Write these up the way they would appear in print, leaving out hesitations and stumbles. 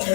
I'm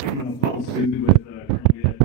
going to follow suit with Colonel Gibb.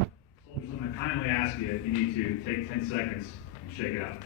Soldiers, I'm going to kindly ask you if you need to take 10 seconds and shake it out.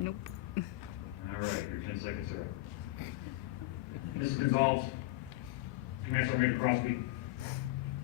Nope. All right, your 10 seconds are up. Mrs. Gonzalez, Command Sergeant Major Crosby,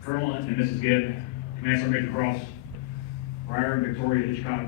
Colonel and Mrs. Gibb, Command Sergeant Major Cross, Briar and Victoria Hitchcock,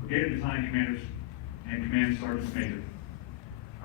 Brigade and Battalion Commanders, and Command Sergeants Major,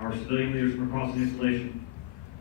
our civilian leaders from across the installation,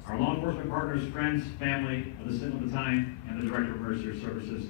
our law enforcement partners, friends, family of the Sentinel Battalion, and the Director of Emergency Services.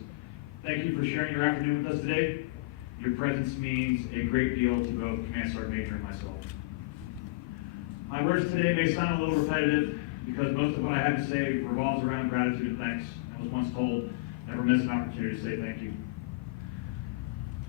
Thank you for sharing your afternoon with us today. Your presence means a great deal to both Command Sergeant Major and myself. My words today may sound a little repetitive because most of what I have to say revolves around gratitude and thanks. I was once told, never miss an opportunity to say thank you.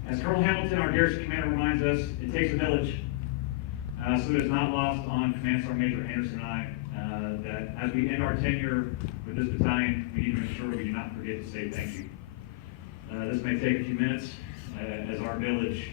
As Colonel Hamilton, our garrison commander, reminds us, it takes a village. So it is not lost on Command Sergeant Major Anderson and I that as we end our tenure with this battalion, we need to ensure we do not forget to say thank you. This may take a few minutes as our village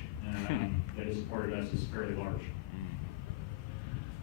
that has supported us is fairly large.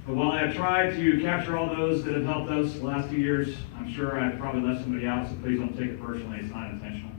But while I have tried to capture all those that have helped us the last 2 years, I'm sure I've probably left somebody out, so please don't take it personally, it's not intentional.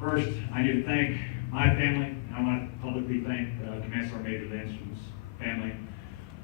First, I need to thank my family, and I want to publicly thank Command Sergeant Major Anderson's family.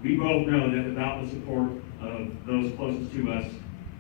We both know that without the support of those closest to us,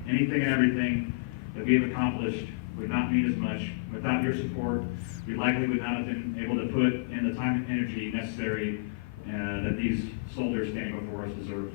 anything and everything that we have accomplished would not mean as much. Without your support, we likely would not have been able to put in the time and energy necessary that these soldiers standing before us deserve.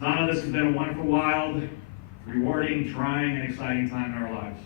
Donna, this has been a wonderful, wild, rewarding, trying, and exciting time in our lives.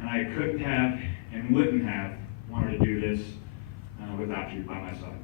And I couldn't have and wouldn't have wanted to do this without you by my side.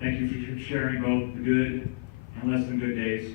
Thank you for sharing both the good and less than good days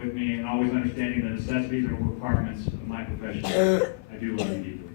with me and always understanding the necessities and requirements of my profession. I do love you deeply.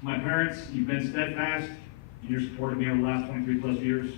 To my parents, you've been steadfast in your support of me over the last 23 plus years.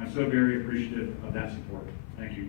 I'm so very appreciative of that support. Thank you.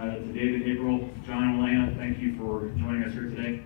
To David, April, John, and Elena, thank you for joining us here today.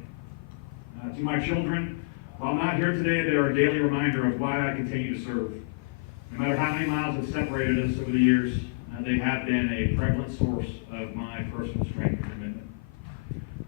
To my children, while not here today, they are a daily reminder of why I continue to serve. No matter how many miles have separated us over the years, they have been a prevalent source of my personal strength and commitment.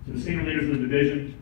To the senior leaders of the division,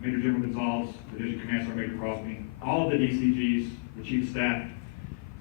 Major General Gonzalez, Division Command Sergeant Major Crosby, all of the DCGs, the Chief of Staff,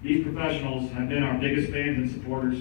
these professionals have been our biggest fans and supporters.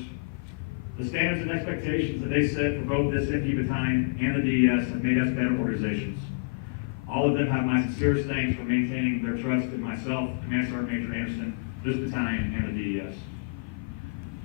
The standards and expectations that they set for both this MP battalion and the DES have made us better organizations. All of them have my sincerest thanks for maintaining their trust in myself, Command Sergeant Major Anderson, this battalion, and the DES.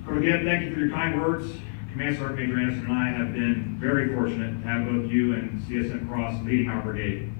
Colonel Gibb, thank you for your kind words. Command Sergeant Major Anderson and I have been very fortunate to have both you and CSM Cross leading our brigade.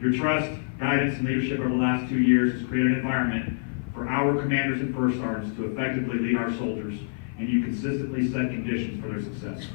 Your trust, guidance, and leadership over the last 2 years has created an environment for our commanders and first sergeants to effectively lead our soldiers, and you consistently set conditions for their success.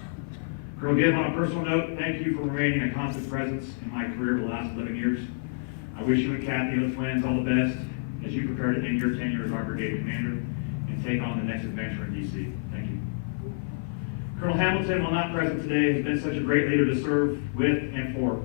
Colonel Gibb, on a personal note, thank you for remaining a constant presence in my career over the last 11 years. I wish you and Kathy and the twins all the best as you prepare to end your tenure as our brigade commander and take on the next adventure in DC. Thank you. Colonel Hamilton, while not present today, has been such a great leader to serve with and for.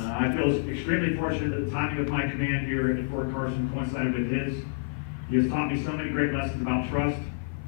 I feel extremely fortunate that the timing of my command here at Fort Carson coincided with his. He has taught me so many great lessons about trust,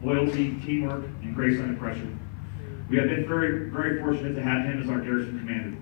loyalty, teamwork, and grace under pressure. We have been very, very fortunate to have him as our garrison commander.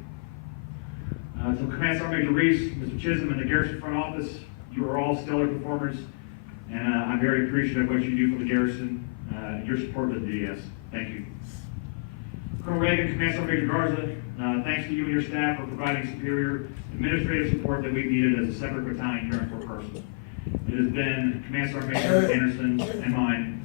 To Command Sergeant Major Reese, Mr. Chisholm, and the garrison front office, you are all stellar performers, and I'm very appreciative of what you do for the garrison, your support of the DES. Thank you. Colonel Reagan, Command Sergeant Major Garza, thanks to you and your staff for providing superior administrative support that we've needed as a separate battalion here in Fort Carson. It has been Command Sergeant Major Anderson and mine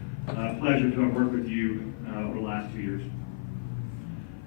pleasure to have worked with you over the last 2 years.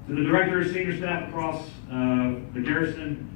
To the directors, senior staff across the garrison,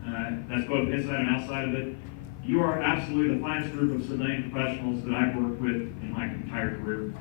that's both inside and outside of it, you are absolutely the finest group of civilian professionals that I've worked with in my entire career.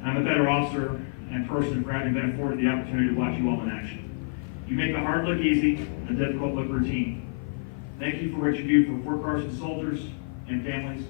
And I'm a better officer and person for having been afforded the opportunity to watch you all in action. You make the hard look easy and the difficult look routine. Thank you for what you do for Fort Carson soldiers and families.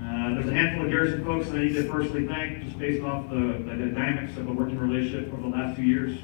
There's a handful of garrison folks that I need to personally thank just based off the dynamics of a working relationship over the last 2 years.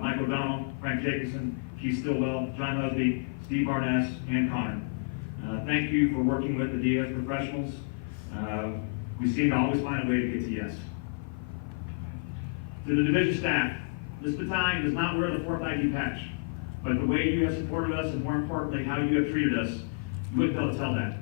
Mike O'Donnell, Frank Jacobson, Keith Stillwell, John Husby, Steve Barnes, and Connor. Thank you for working with the DES professionals. We seem to always find a way to get to yes. To the division staff, this battalion does not wear the 4th ID patch, but the way you have supported us and more importantly, how you have treated us, you wouldn't be able to tell that.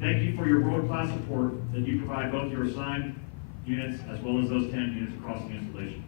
Thank you for your world-class support that you provide both your assigned units as well as those 10 units across the installation.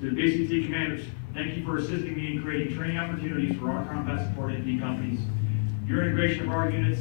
To the BCT commanders, thank you for assisting me in creating training opportunities for our combat support NP companies. Your integration of our units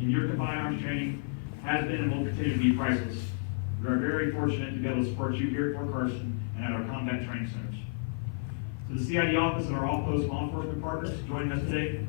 in your combined arms training has been and will continue to be priceless. We are very fortunate to be able to support you here at Fort Carson and at our combat training centers. To the CID office and our all-post law enforcement partners joining us today,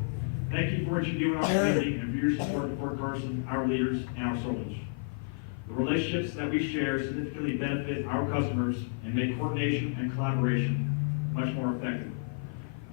thank you for what you do in our community and for your support of Fort Carson, our leaders, and our soldiers. The relationships that we share significantly benefit our customers and make coordination and collaboration much more effective.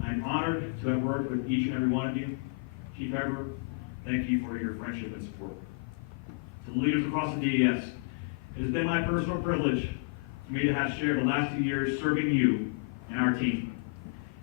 I'm honored to have worked with each and every one of you. Chief Eber, thank you for your friendship and support. To the leaders across the DES, it has been my personal privilege for me to have shared the last 2 years serving you and our team.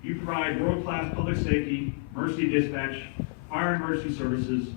You provide world-class public safety, emergency dispatch, fire and emergency services,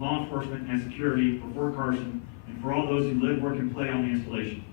law enforcement, and security for Fort Carson and for all those who live, work, and play on the installation.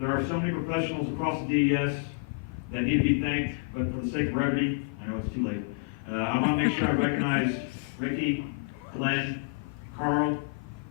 There are so many professionals across the DES that need to be thanked, but for the sake of brevity, I know it's too late. I want to make sure I recognize Ricky, Glenn, Carl,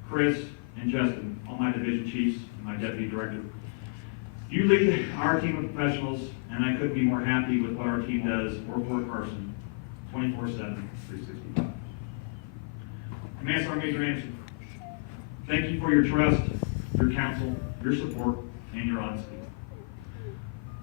Chris, and Justin, all my division chiefs and my deputy director. You lead our team of professionals, and I couldn't be more happy with what our team does for Fort Carson, 24/7, 365. Command Sergeant Major Anderson, thank you for your trust, your counsel, your support, and your honesty.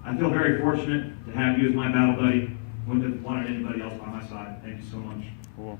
I feel very fortunate to have you as my battle buddy. Wouldn't have wanted anybody else by my side. Thank you so much. Cool.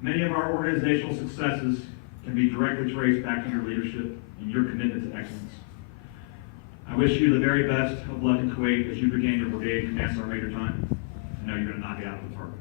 Many of our organizational successes can be directly traced back to your leadership and your commitment to excellence. I wish you the very best of luck in Kuwait as you begin your brigade command sergeant major time. I know you're going to knock it out of the park.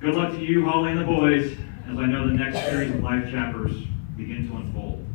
Good luck to you, Holly, and the boys, as I know the next series of life chapters begin to unfold.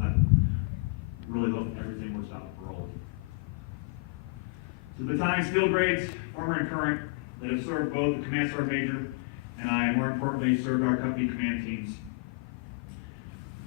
I really hope everything works out for all of you. To the battalion field grades, former and current, that have served both the command sergeant major and I, and more importantly, served our company command teams.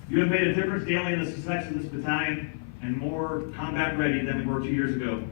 You have made a difference daily in the success of this battalion and more combat ready than we were 2 years ago.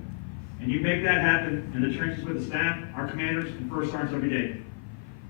And you make that happen in the trenches with the staff, our commanders, and first sergeants every day.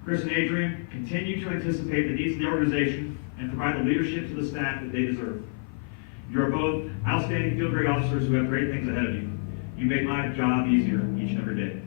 Chris and Adrian continue to anticipate the needs of the organization and provide the leadership to the staff that they deserve. You are both outstanding field grade officers who have great things ahead of you. You make my job easier each and every day.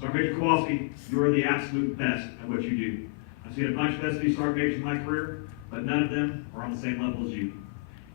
Sergeant Major Kowalski, you are the absolute best at what you do. I've seen a bunch of SB Sergeant Majors in my career, but none of them are on the same level as you.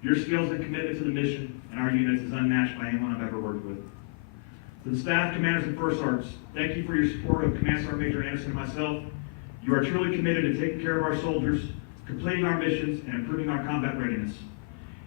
Your skills and commitment to the mission and our units is unmatched by anyone I've ever worked with. To the staff, commanders, and first sergeants, thank you for your support of Command Sergeant Major Anderson and myself. You are truly committed to taking care of our soldiers, completing our missions, and improving our combat readiness.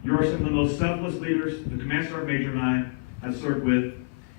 You are some of the most selfless leaders the Command Sergeant Major and I have served with,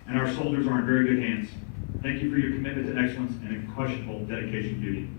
and our soldiers are in very good hands. Thank you for your commitment to excellence and unquestionable dedication to duty.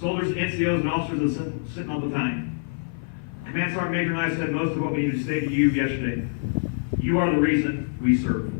Soldiers, NCOs, and officers of the Sentinel Battalion, Command Sergeant Major and I said most of what we needed to say to you yesterday. You are the reason we serve.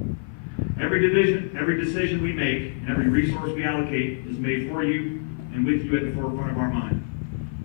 Every division, every decision we make, and every resource we allocate is made for you and with you at the forefront of our mind.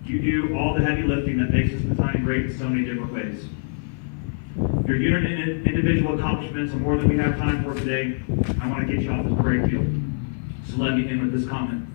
You do all the heavy lifting that makes this battalion great in so many different ways. Your unit and individual accomplishments are more than we have time for today. I want to get you off this parade field. So let me end with this comment.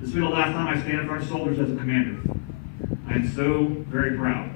This will be the last time I stand in front of soldiers as a commander. I am so very proud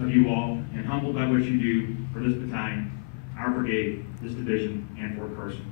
of you all and humbled by what you do for this battalion, our brigade, this division, and Fort Carson.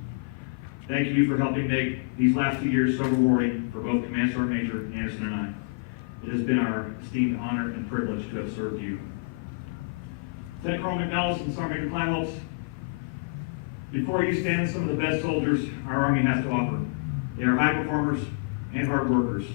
Thank you for helping make these last 2 years so rewarding for both Command Sergeant Major Anderson and I. It has been our esteemed honor and privilege to have served you. Lieutenant Colonel McNellis and Sergeant Major Kleinholz, before you stand some of the best soldiers our Army has to offer. They are high performers and hard workers.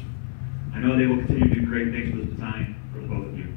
I know they will continue to do great things for this battalion, for the both of you.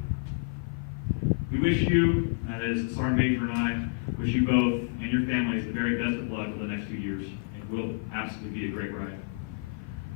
We wish you, that is the Sergeant Major and I, wish you both and your families the very best of luck for the next 2 years. It will absolutely be a great ride.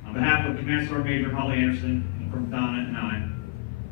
On behalf of Command Sergeant Major Holly Anderson, and from Donna and I,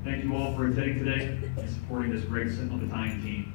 thank you all for attending today and supporting this great Sentinel Battalion team.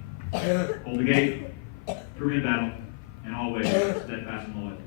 Hold the gate, prove in battle, and always steadfast and loyal.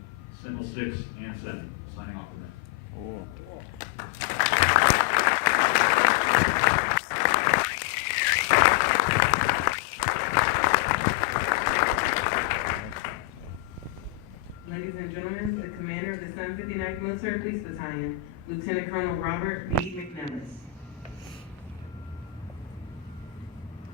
Sentinel 6 and 7, signing off for that. Cool. Ladies and gentlemen, the commander of the 759th Military Police Battalion, Lieutenant Colonel Robert B. McNellis.